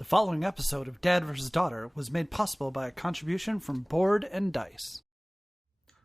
The following episode of Dad vs. Daughter was made possible by a contribution from Board and Dice.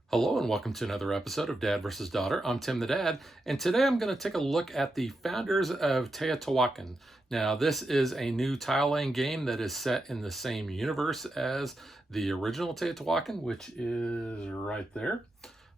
Hello and welcome to another episode of Dad vs. Daughter. I'm Tim the Dad, and today I'm going to take a look at the founders of Teotihuacan. Now, this is a new tile-laying game that is set in the same universe as the original Teotihuacan, which is right there.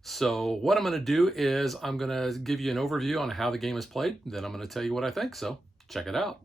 So what I'm going to do is I'm going to give you an overview on how the game is played, then I'm going to tell you what I think, so check it out.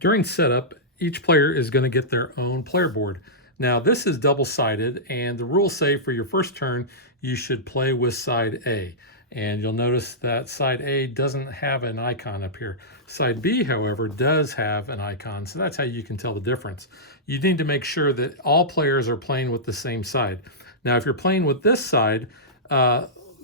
During setup, each player is going to get their own player board. Now, this is double-sided, and the rules say for your first turn, you should play with side A. And you'll notice that side A doesn't have an icon up here. Side B, however, does have an icon, so that's how you can tell the difference. You need to make sure that all players are playing with the same side. Now, if you're playing with this side,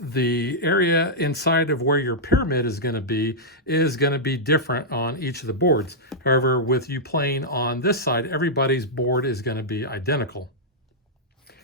the area inside of where your pyramid is going to be different on each of the boards. However, with you playing on this side, everybody's board is going to be identical.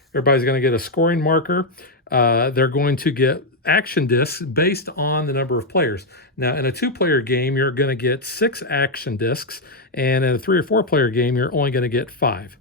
Everybody's going to get a scoring marker. They're going to get action discs based on the number of players. Now, in a 2-player game, you're going to get 6 action discs, and in a 3 or 4-player game, you're only going to get 5.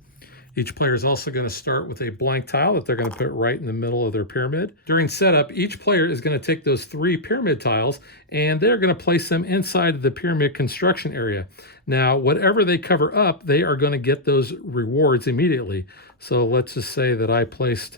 Each player is also going to start with a blank tile that they're going to put right in the middle of their pyramid. During setup, each player is going to take those 3 pyramid tiles and they're going to place them inside the pyramid construction area. Now, whatever they cover up, they are going to get those rewards immediately. So let's just say that I placed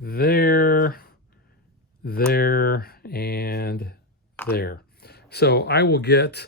there, and there. So I will get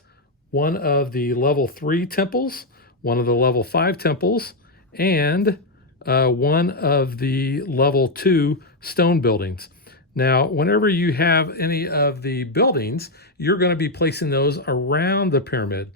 one of the level 3 temples, one of the level 5 temples, and one of the level 2 stone buildings. Now, whenever you have any of the buildings, you're going to be placing those around the pyramid.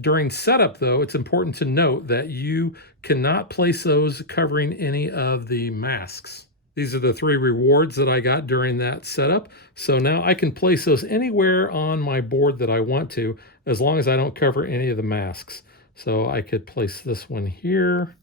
During setup, though, it's important to note that you cannot place those covering any of the masks. These are the 3 rewards that I got during that setup. So now I can place those anywhere on my board that I want to, as long as I don't cover any of the masks. So I could place this one here,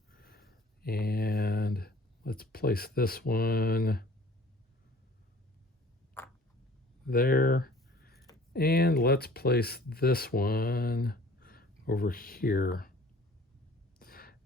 and let's place this one there, and let's place this one over here.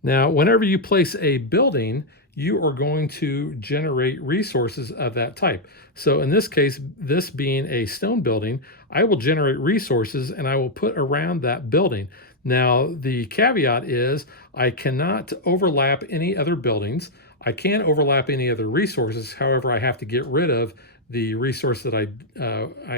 Now, whenever you place a building, you are going to generate resources of that type. So in this case, this being a stone building, I will generate resources and I will put around that building. Now, the caveat is I cannot overlap any other buildings. I can overlap any other resources. However, I have to get rid of the resource that I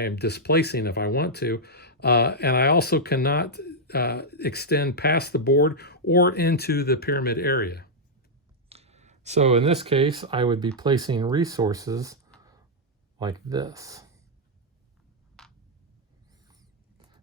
am displacing if I want to. And I also cannot extend past the board or into the pyramid area. So in this case, I would be placing resources like this.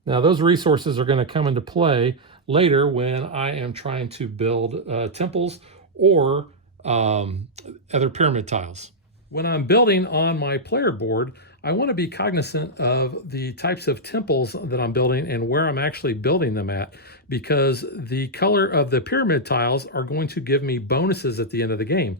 Now, those resources are going to come into play later when I am trying to build temples or other pyramid tiles. When I'm building on my player board, I want to be cognizant of the types of temples that I'm building and where I'm actually building them at, because the color of the pyramid tiles are going to give me bonuses at the end of the game.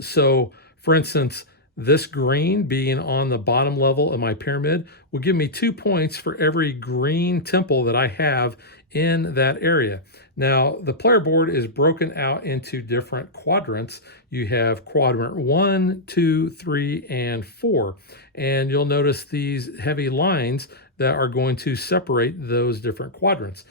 So, for instance, this green being on the bottom level of my pyramid will give me 2 points for every green temple that I have in that area. Now, the player board is broken out into different quadrants. You have quadrant 1, 2, 3, and 4. And you'll notice these heavy lines that are going to separate those different quadrants.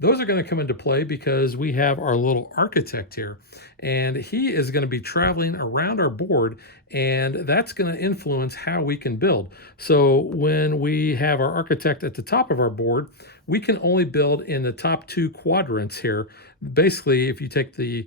Those are going to come into play because we have our little architect here, and he is going to be traveling around our board, and that's going to influence how we can build. So when we have our architect at the top of our board, we can only build in the top 2 quadrants here. Basically, if you take the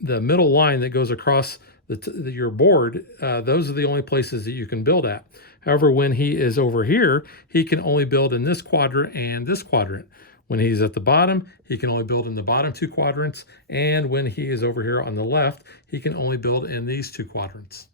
middle line that goes across your board, those are the only places that you can build at. However, when he is over here, he can only build in this quadrant and this quadrant. When he's at the bottom, he can only build in the bottom 2 quadrants. And when he is over here on the left, he can only build in these 2 quadrants.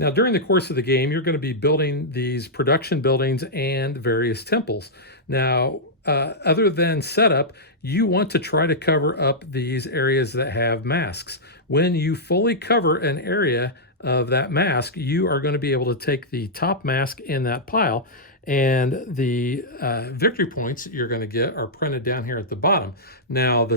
Now, during the course of the game, you're going to be building these production buildings and various temples. Now, other than setup, you want to try to cover up these areas that have masks. When you fully cover an area of that mask, you are going to be able to take the top mask in that pile, and the victory points you're going to get are printed down here at the bottom. Now, the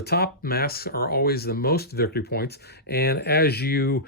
top masks are always the most victory points, and as you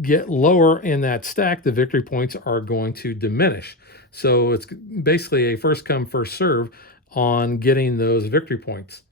get lower in that stack, the victory points are going to diminish. So it's basically a first come, first serve on getting those victory points.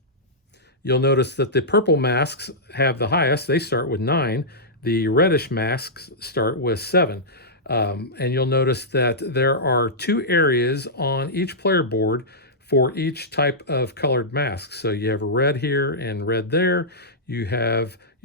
You'll notice that the purple masks have the highest. They start with 9. The reddish masks start with 7. And you'll notice that there are 2 areas on each player board for each type of colored mask. So you have a red here and red there. You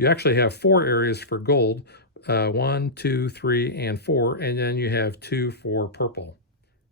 actually have 4 areas for gold, 1, 2, 3, and 4, and then you have 2 for purple.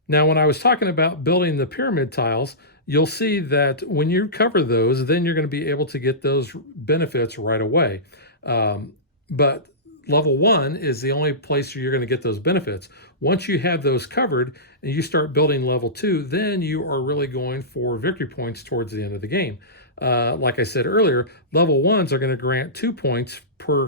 Now, when I was talking about building the pyramid tiles, you'll see that when you cover those, then you're going to be able to get those benefits right away. But level 1 is the only place where you're going to get those benefits. Once you have those covered and you start building level 2, then you are really going for victory points towards the end of the game. Like I said earlier, level 1s are going to grant 2 points per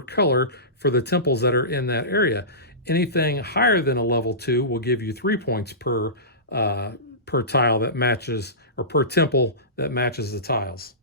color for the temples that are in that area. Anything higher than a level 2 will give you 3 points per tile that matches, or per temple that matches the tiles.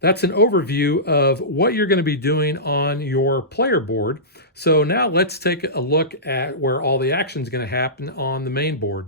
That's an overview of what you're going to be doing on your player board. So now let's take a look at where all the action is going to happen on the main board.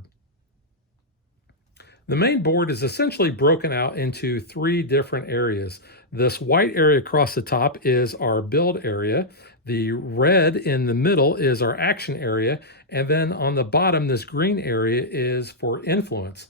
The main board is essentially broken out into 3 different areas. This white area across the top is our build area. The red in the middle is our action area. And then on the bottom, this green area is for influence.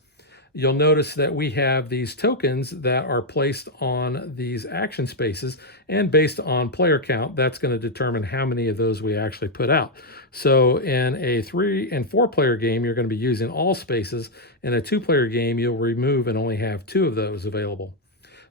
You'll notice that we have these tokens that are placed on these action spaces, and based on player count, that's going to determine how many of those we actually put out. So in a 3 and 4 player game, you're going to be using all spaces. In a 2 player game, you'll remove and only have 2 of those available.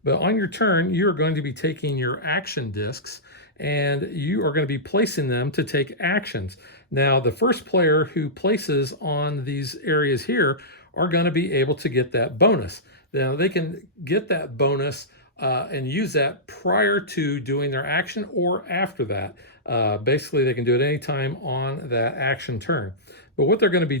But on your turn, you're going to be taking your action discs and you are going to be placing them to take actions. Now, the first player who places on these areas here are going to be able to get that bonus. Now, they can get that bonus and use that prior to doing their action or after that. Basically, they can do it anytime on that action turn. But what they're going to be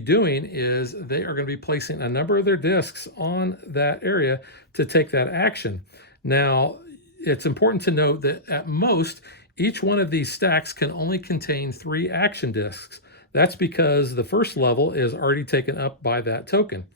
doing is they are going to be placing a number of their discs on that area to take that action. Now, it's important to note that at most, each one of these stacks can only contain 3 action discs. That's because the first level is already taken up by that token.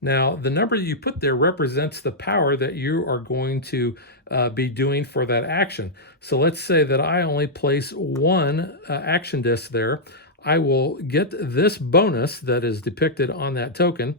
Now, the number you put there represents the power that you are going to be doing for that action. So let's say that I only place 1 action disc there. I will get this bonus that is depicted on that token,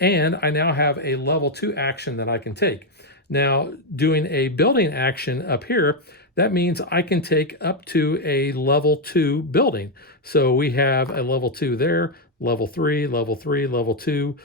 and I now have a level 2 action that I can take. Now, doing a building action up here, that means I can take up to a level 2 building. So we have a level 2 there, level 3, level 3, level 2.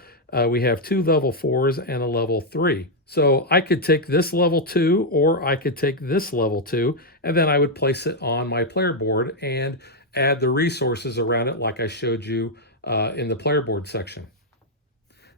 We have 2 level 4s and a level 3. So I could take this level 2 or I could take this level 2, and then I would place it on my player board and add the resources around it like I showed you in the player board section.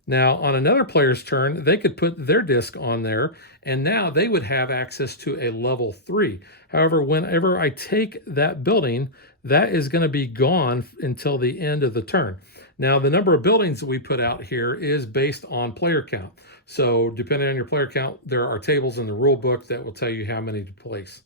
Now, on another player's turn, they could put their disc on there, and now they would have access to a level 3. However, whenever I take that building, that is going to be gone until the end of the turn. Now, the number of buildings that we put out here is based on player count. So depending on your player count, there are tables in the rule book that will tell you how many to place.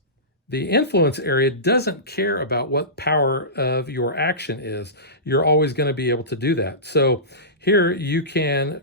The influence area doesn't care about what power of your action is. You're always going to be able to do that. So here you can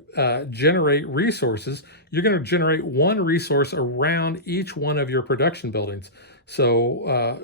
generate resources. You're going to generate 1 resource around each one of your production buildings. So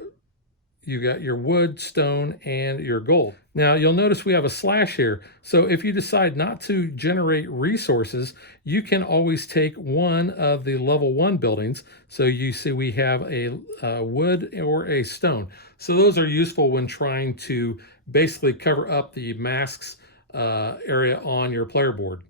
you got your wood, stone, and your gold. Now you'll notice we have a slash here. So if you decide not to generate resources, you can always take one of the level 1 buildings. So you see we have a wood or a stone. So those are useful when trying to basically cover up the masks area on your player board.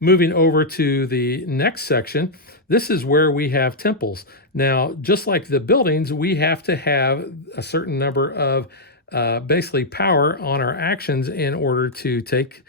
Moving over to the next section, this is where we have temples. Now, just like the buildings, we have to have a certain number of basically power on our actions in order to take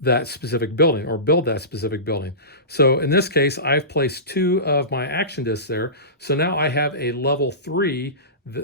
that specific building or build that specific building. So in this case, I've placed 2 of my action discs there. So now I have a level 3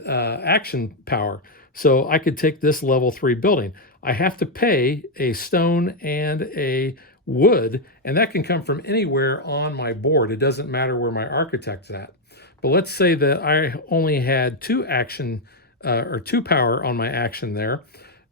action power. So I could take this level 3 building. I have to pay a stone and a wood, and that can come from anywhere on my board. It doesn't matter where my architect's at. But let's say that I only had 2 action or 2 power on my action there.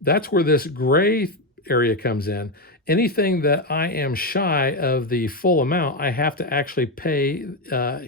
That's where this gray area comes in. Anything that I am shy of the full amount, I have to actually pay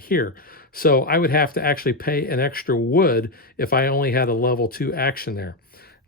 here. So I would have to actually pay an extra wood if I only had a level 2 action there.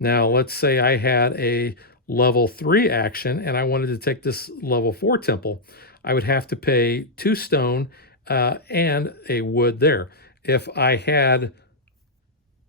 Now, let's say I had a level 3 action and I wanted to take this level 4 temple. I would have to pay 2 stone and a wood there. If I had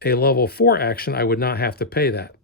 a level 4 action, I would not have to pay that.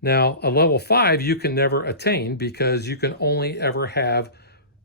Now, a level 5 you can never attain because you can only ever have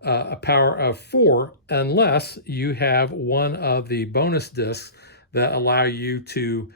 a power of 4 unless you have one of the bonus discs that allow you to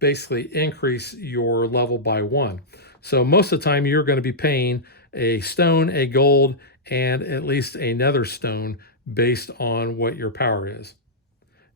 basically increase your level by 1. So most of the time you're going to be paying a stone, a gold, and at least a nether stone based on what your power is.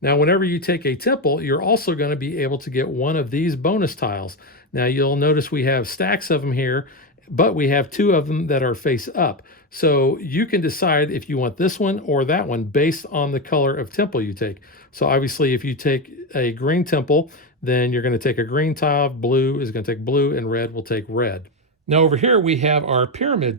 Now, whenever you take a temple, you're also going to be able to get one of these bonus tiles. Now, you'll notice we have stacks of them here, but we have 2 of them that are face up. So you can decide if you want this one or that one based on the color of temple you take. So obviously, if you take a green temple, then you're going to take a green tile, blue is going to take blue, and red will take red. Now, over here, we have our pyramid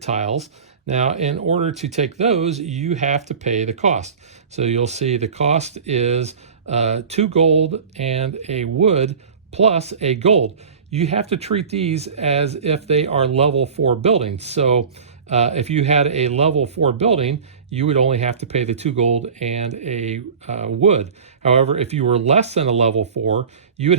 tiles. Now, in order to take those, you have to pay the cost. So you'll see the cost is 2 gold and a wood plus a gold. You have to treat these as if they are level 4 buildings. So if you had a level 4 building, you would only have to pay the 2 gold and a wood. However, if you were less than a level 4, you would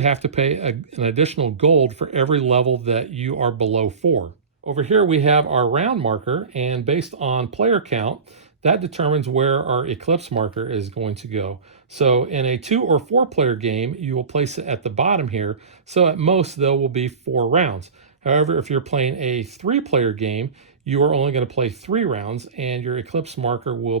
have to pay an additional gold for every level that you are below 4. Over here we have our round marker, and based on player count, that determines where our eclipse marker is going to go. So in a 2 or 4 player game, you will place it at the bottom here. So at most there will be 4 rounds. However, if you're playing a 3 player game, you are only going to play 3 rounds and your eclipse marker will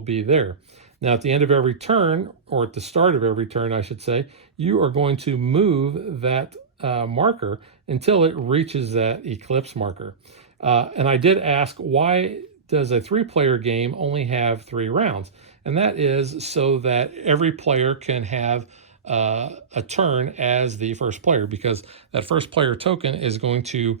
be there. Now at the end of every turn, or at the start of every turn, I should say, you are going to move that marker until it reaches that eclipse marker. And I did ask, why does a 3 player game only have 3 rounds? And that is so that every player can have a turn as the first player, because that first player token is going to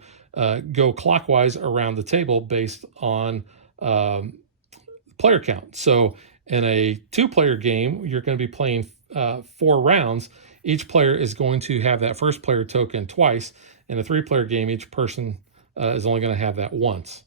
go clockwise around the table based on player count. So in a 2 player game, you're going to be playing 4 rounds. Each player is going to have that first player token twice. In a 3 player game, each person is only going to have that once.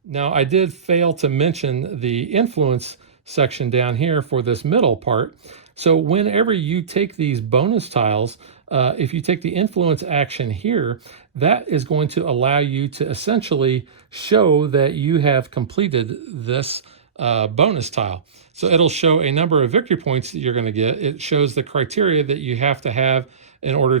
Now, I did fail to mention the influence section down here for this middle part. So whenever you take these bonus tiles, if you take the influence action here, that is going to allow you to essentially show that you have completed this bonus tile. So it'll show a number of victory points that you're going to get. It shows the criteria that you have to have in order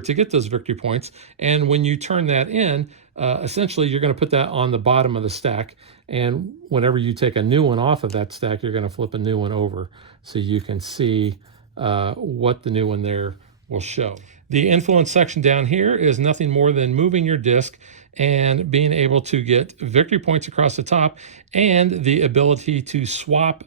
to get those victory points. And when you turn that in, essentially you're going to put that on the bottom of the stack. And whenever you take a new one off of that stack, you're going to flip a new one over so you can see what the new one there will show. The influence section down here is nothing more than moving your disc and being able to get victory points across the top and the ability to swap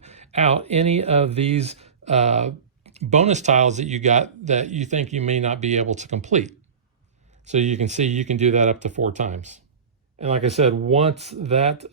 out any of these bonus tiles that you got that you think you may not be able to complete. So you can see you can do that up to 4 times. And like I said, once that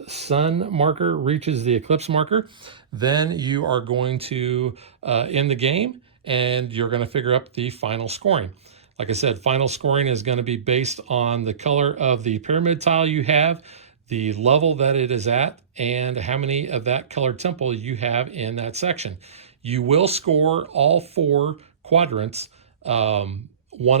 sun marker reaches the eclipse marker, then you are going to end the game and you're going to figure up the final scoring. Like I said, final scoring is going to be based on the color of the pyramid tile you have, the level that it is at, and how many of that colored temple you have in that section. You will score all 4 quadrants one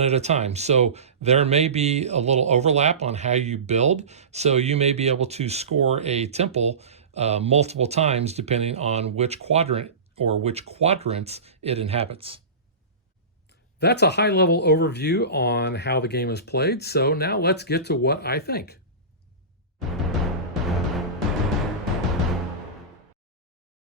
at a time. So there may be a little overlap on how you build. So you may be able to score a temple multiple times depending on which quadrant or which quadrants it inhabits. That's a high-level overview on how the game is played. So now let's get to what I think.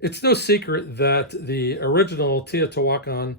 It's no secret that the original Teotihuacan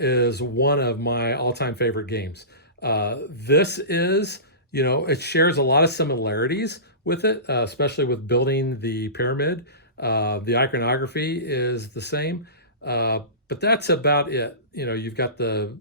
is one of my all-time favorite games. This is, it shares a lot of similarities with it, especially with building the pyramid. The iconography is the same, but that's about it. You've got the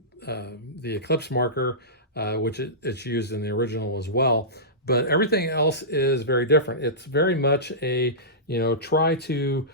eclipse marker, which it's used in the original as well, but everything else is very different. It's very much a, try to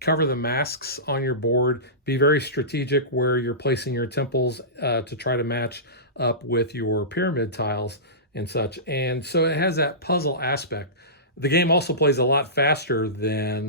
cover the masks on your board, be very strategic where you're placing your temples to try to match up with your pyramid tiles and such. And so it has that puzzle aspect. The game also plays a lot faster than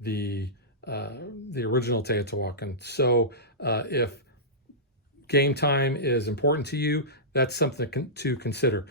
the original Teotihuacan. So if game time is important to you, that's something to consider.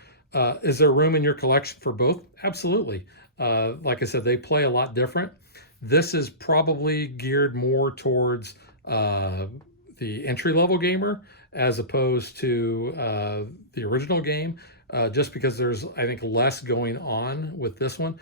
Is there room in your collection for both? Absolutely. Like I said, they play a lot different. This is probably geared more towards the entry-level gamer as opposed to the original game, just because there's, I think, less going on with this one.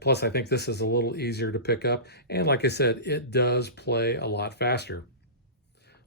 Plus, I think this is a little easier to pick up. And like I said, it does play a lot faster.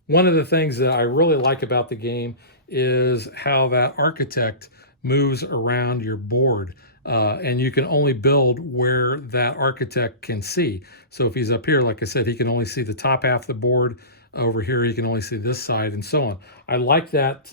One of the things that I really like about the game is how that architect moves around your board. And you can only build where that architect can see. So if he's up here, like I said, he can only see the top half of the board. Over here, he can only see this side, and so on. I like that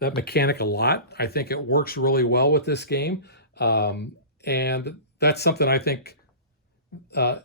that mechanic a lot. I think it works really well with this game, and that's something I think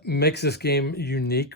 makes this game unique,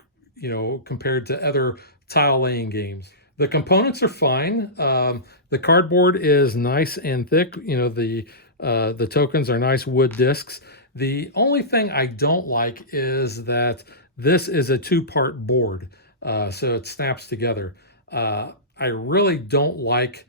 compared to other tile laying games. The components are fine. The cardboard is nice and thick. The tokens are nice wood discs. The only thing I don't like is that this is a two-part board, so it snaps together. I really don't like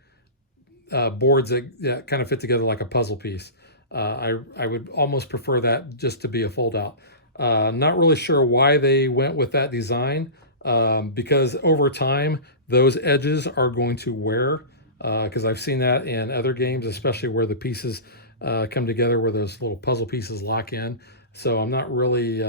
boards that kind of fit together like a puzzle piece. I would almost prefer that just to be a fold-out. Not really sure why they went with that design, because over time, those edges are going to wear, because I've seen that in other games, especially where the pieces come together, where those little puzzle pieces lock in. So I'm not really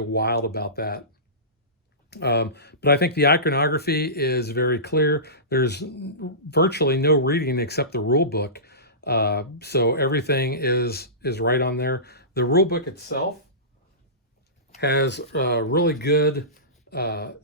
wild about that. But I think the iconography is very clear. There's virtually no reading except the rule book. So everything is right on there. The rule book itself has really good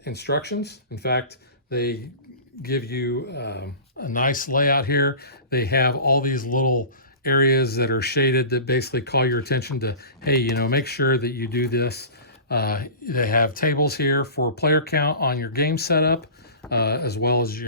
instructions. In fact, they give you a nice layout here. They have all these little areas that are shaded that basically call your attention to, hey, make sure that you do this. They have tables here for player count on your game setup, as well as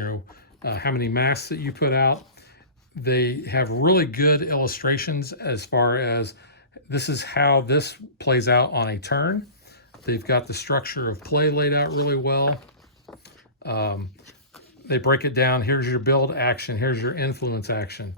how many masks that you put out. They have really good illustrations as far as this is how this plays out on a turn. They've got the structure of play laid out really well. They break it down. Here's your build action. Here's your influence action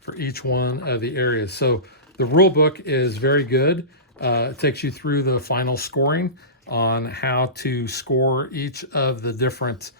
for each one of the areas. So the rule book is very good. It takes you through the final scoring on how to score each of the different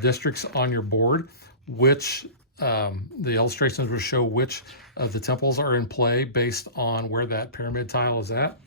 districts on your board, which the illustrations will show which of the temples are in play based on where that pyramid tile is at.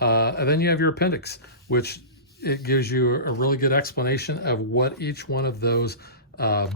And then you have your appendix, which it gives you a really good explanation of what each one of those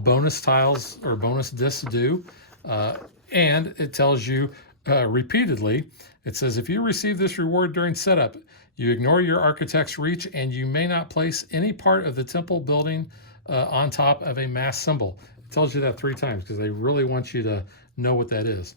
bonus tiles or bonus discs do. And it tells you repeatedly, it says, if you receive this reward during setup, you ignore your architect's reach and you may not place any part of the temple building on top of a mass symbol. It tells you that 3 times because they really want you to know what that is.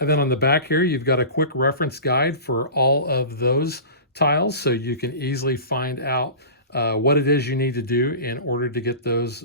And then on the back here, you've got a quick reference guide for all of those tiles, so you can easily find out what it is you need to do in order to get those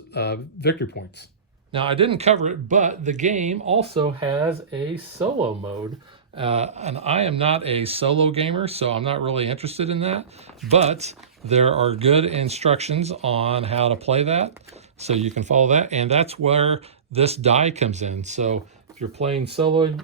victory points. Now, I didn't cover it, but the game also has a solo mode. And I am not a solo gamer, so I'm not really interested in that. But there are good instructions on how to play that, so you can follow that. And that's where this die comes in. So if you're playing solo,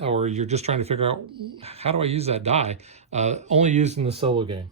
or you're just trying to figure out how do I use that die, only used in the solo game.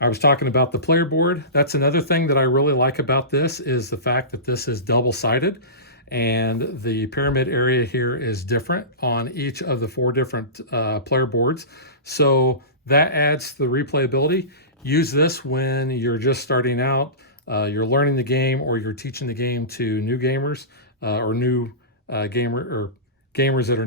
I was talking about the player board. That's another thing that I really like about this is the fact that this is double-sided, and the pyramid area here is different on each of the 4 different player boards. So that adds to the replayability. Use this when you're just starting out, you're learning the game, or you're teaching the game to new gamers or new gamers that are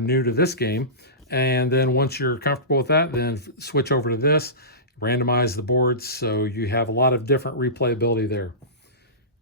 new to this game. And then once you're comfortable with that, then switch over to this. Randomize the boards so you have a lot of different replayability there.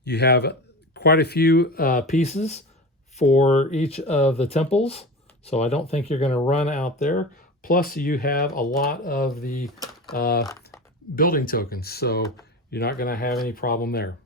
You have quite a few pieces for each of the temples, so I don't think you're going to run out there. Plus you have a lot of the building tokens, so you're not going to have any problem there.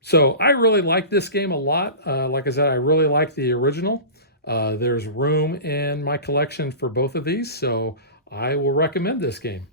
So I really like this game a lot. Like I said, I really like the original. There's room in my collection for both of these, so I will recommend this game.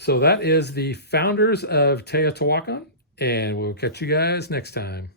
So that is the founders of Teotihuacan, and we'll catch you guys next time.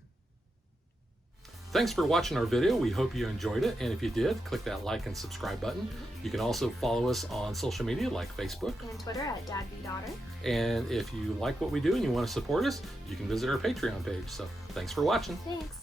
Thanks for watching our video. We hope you enjoyed it, and if you did, click that like and subscribe button. You can also follow us on social media like Facebook and Twitter at DadVDaughter. And if you like what we do and you want to support us, you can visit our Patreon page. So thanks for watching. Thanks.